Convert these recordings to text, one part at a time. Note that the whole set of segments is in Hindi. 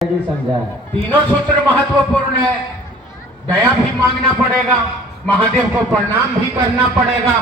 समझा। तीनों सूत्र महत्वपूर्ण है। दया भी मांगना पड़ेगा, महादेव को प्रणाम भी करना पड़ेगा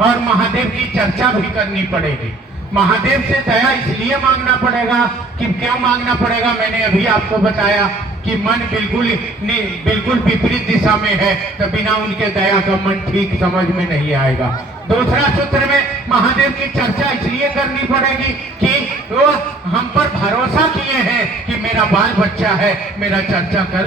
और महादेव की चर्चा भी करनी पड़ेगी। महादेव से दया इसलिए मांगना पड़ेगा कि क्यों मांगना पड़ेगा, मैंने अभी आपको बताया कि मन बिल्कुल विपरीत दिशा में है, तो बिना उनके दया का मन ठीक समझ में नहीं आएगा। दूसरा सूत्र में महादेव की चर्चा इसलिए करनी पड़ेगी कि वो हम पर भरोसा किए हैं कि मेरा बाल बच्चा है, मेरा चर्चा कर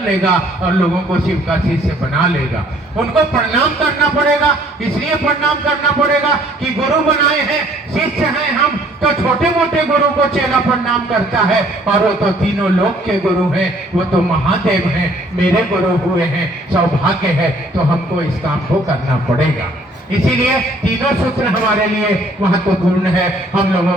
लेगा और लोगों को शिव का शिष्य बना लेगा। उनको प्रणाम करना पड़ेगा, इसलिए प्रणाम करना पड़ेगा कि गुरु बनाए हैं, शिष्य हैं हम, तो छोटे मोटे गुरु को चेला प्रणाम करता है और वो तो तीनों लोक के गुरु हैं, वो तो महादेव हैं, मेरे गुरु हुए हैं, सौभाग्य है, तो हमको इस काम को करना पड़ेगा। इसीलिए तीनों सूत्र हमारे लिए महत्वपूर्ण है। हम लोगों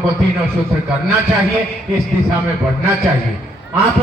को तीनों सूत्र करना चाहिए, इस दिशा में बढ़ना चाहिए। आप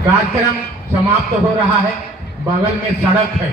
कार्यक्रम समाप्त हो रहा है, बगल में सड़क है,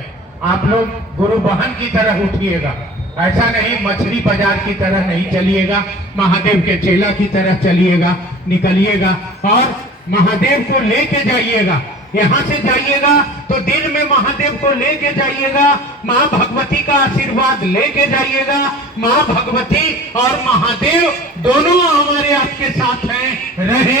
आप लोग गुरु बहन की तरह उठिएगा, ऐसा नहीं मछली बाजार की तरह नहीं चलिएगा, महादेव के चेला की तरह चलिएगा, निकलिएगा और महादेव को लेके जाइएगा। यहाँ से जाइएगा तो दिल में महादेव को लेके जाइएगा, माँ भगवती का आशीर्वाद लेके जाइएगा। माँ भगवती और महादेव दोनों हमारे आपके साथ हैं, रहे,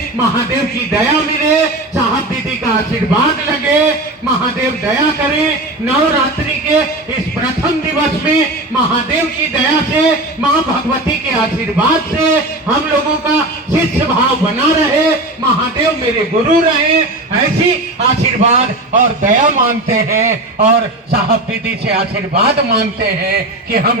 महादेव की दया मिले, साहब दीदी का आशीर्वाद लगे, महादेव दया करें। नवरात्रि के इस प्रथम दिवस में महादेव की दया से, माँ भगवती के आशीर्वाद से हम लोगों का शिष्य भाव बना रहे, महादेव मेरे गुरु रहे, ऐसी आशीर्वाद और दया मांगते हैं और साहब दीदी से आशीर्वाद मांगते हैं कि हम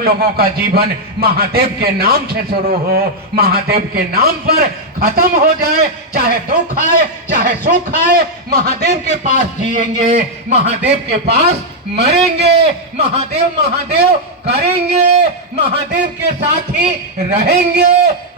लोगों का जीवन महादेव के नाम से शुरू हो, महादेव के नाम पर खत्म हो जाए, चाहे दुख आए चाहे सुख आए, महादेव के पास जिएंगे, महादेव के पास मरेंगे, महादेव महादेव करेंगे, महादेव के साथ ही रहेंगे।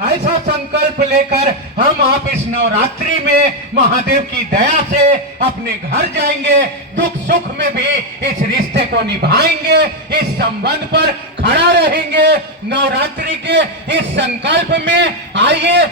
ऐसा संकल्प लेकर हम आप इस नवरात्रि में महादेव की दया से अपने घर जाएंगे, दुख सुख में भी इस रिश्ते को निभाएंगे, इस संबंध पर खड़ा रहेंगे। नवरात्रि के इस संकल्प में आइए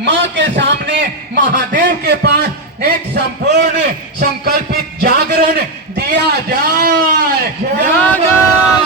माँ के सामने, महादेव के पास एक संपूर्ण संकल्पित जागरण दिया जाए। जागो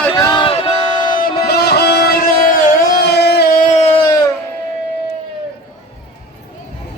जागो महादेव।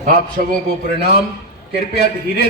आप सबों को प्रणाम। कृपया धीरे